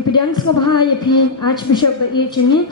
Pdengshnong bahaya Archbishop ini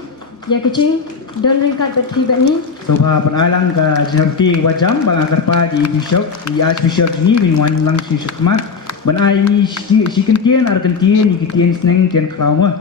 ya kecing dan ringkat bertiba ni. Soba penalang ke jenarti wajam bang akar pa di bishop di Archbishop ni wan lang si sukmat ban ai ni si kentien ni kentien seneng tian krauma.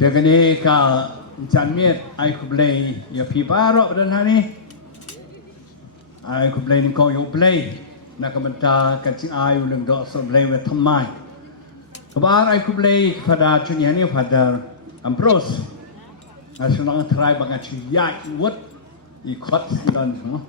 Dia kini ka janmiet ai kublai ya pi barok dan hani ai kublai ni kau yo blai nak kementar kan cing ai ulung dok so blai we thamai kabar ai kublai pada chuni hani pada Ambrose nasional try bangat yak wot I khot dan no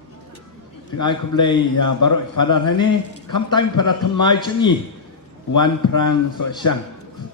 ting ai kublai ya barok pada hani kam time pada thamai chuni wan prang so syang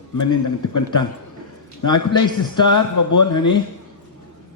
menin dang tekentang. Nah, aku play sister babon hani.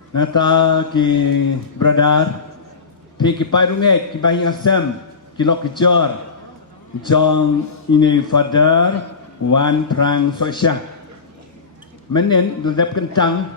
Nata ki brother pi ki pai runget ki bai asam ki lok ki jor jong ini father wan prang so syang. Menen du dep kentang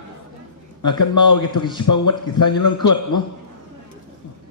akan mau gitu ki sipawat ki sanya lengkut mo.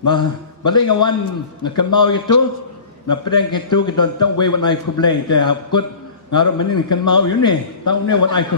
Ma balik awan akan mau itu na pedang gitu ki don tong we wan ai ku play te akut ngaruh menen kan mau yu ni tau ne wan ai ku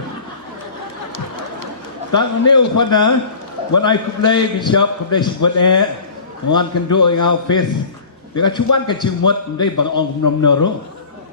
Tang ni pada when I could play bishop could play what one can do in our face. Dia cuban ke cimut dia bang ong nom noro.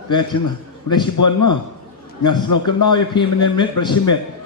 Dia cina boleh sibuan mah. Ngas no kenal ya pi menit bersimet.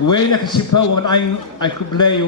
Way nak sipau when I could play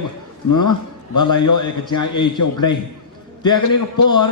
no balayo ke cina jo play. Dia kini ko por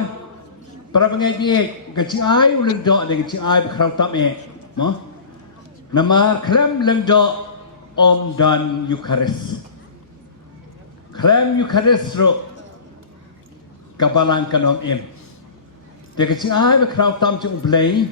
para pengai biek ke cina ai ulun dok dia ke cina ai berkrau tam no. Nama klam leng dok Om dan Eucharis. Klem Eucharis ro kabalang kanong em. Dia kecing ai berkrau tam cung blay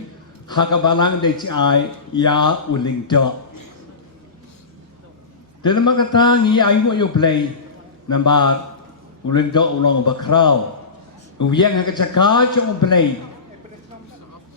ha kabalang dia cing ai ya uling do. Dia nama kata ngi ai mo yo blay nambar uling do ulong berkrau. Uyang ha kecaka cung blay.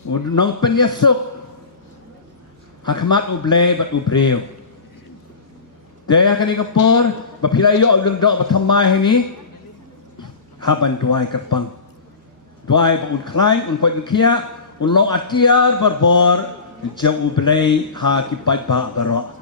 Nong penyesuk hakmat ublay bat ubreu. Dia akan ikapor, bapilai yo ulung dok bertamai ini, haban duai kerpang, duai berun klaim, unpoi dukia, ulong atiar berbor, jauh ublay ha kipai ba barok.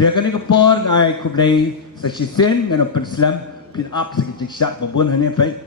Dia akan ikapor ngai kublay sesisen dengan penslam pin up sekejap syak babun hani pai.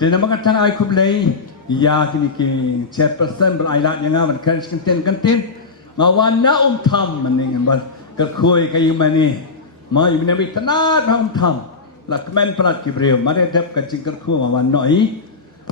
Dia nama kata ngai kublay, ya kini ki chairperson berailat yang ngawan kan kantin, ngawan na tham mending ambal kerkui kayu mani. Ma ibu nabi tenat ham tham lakmen pelat kibriu mari dep ka jingker khu wan noi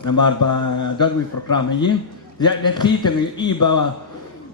namar ba dot we program ini ya neti teng I ba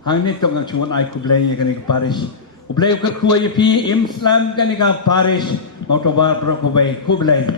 hang ni tong chuan ai kublai kan ik parish kublai ka khu pi Islam kan ik parish motobar prokobai kublai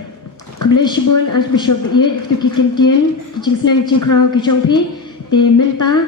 Shibun Archbishop ye tu ki kentien jing snang jing krau ki chongpi te menta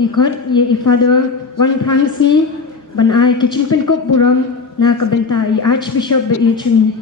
I khot ye father one pransi ban ai ki ching pen kop buram na kabenta I Archbishop be chuni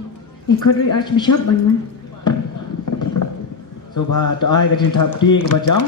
I khot Archbishop ban Soba to ai ka jin thap ti ka bajam.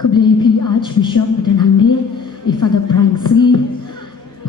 Kublai pi Archbishop dan hangde I Father Prangsi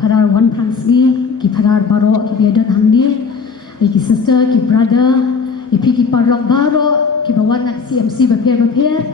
Padar one Prangsi ki Padar Baro ki biadan hangde ki sister ki brother pi ki parlok baro ki bawan nak CMC berpier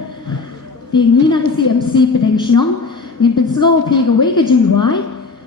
tinggi nak CMC Pdengshnong ngin pensgo pi ga wei ka Jingrwai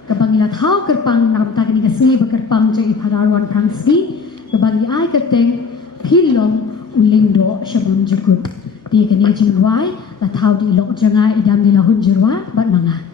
ka bangila thau kerpang nam ta ni ka sli berkerpang je I Padar one Prangsi ka bangi ai ka teng pilong ulingdo shabon jukut dia kini Jingrwai la thau di lok jangai idam di lahun jirwa bat manga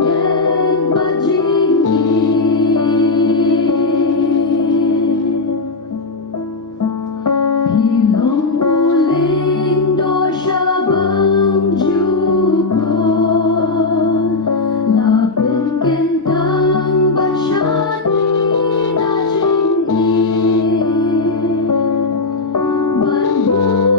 Yeah.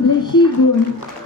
Boleh sibuk.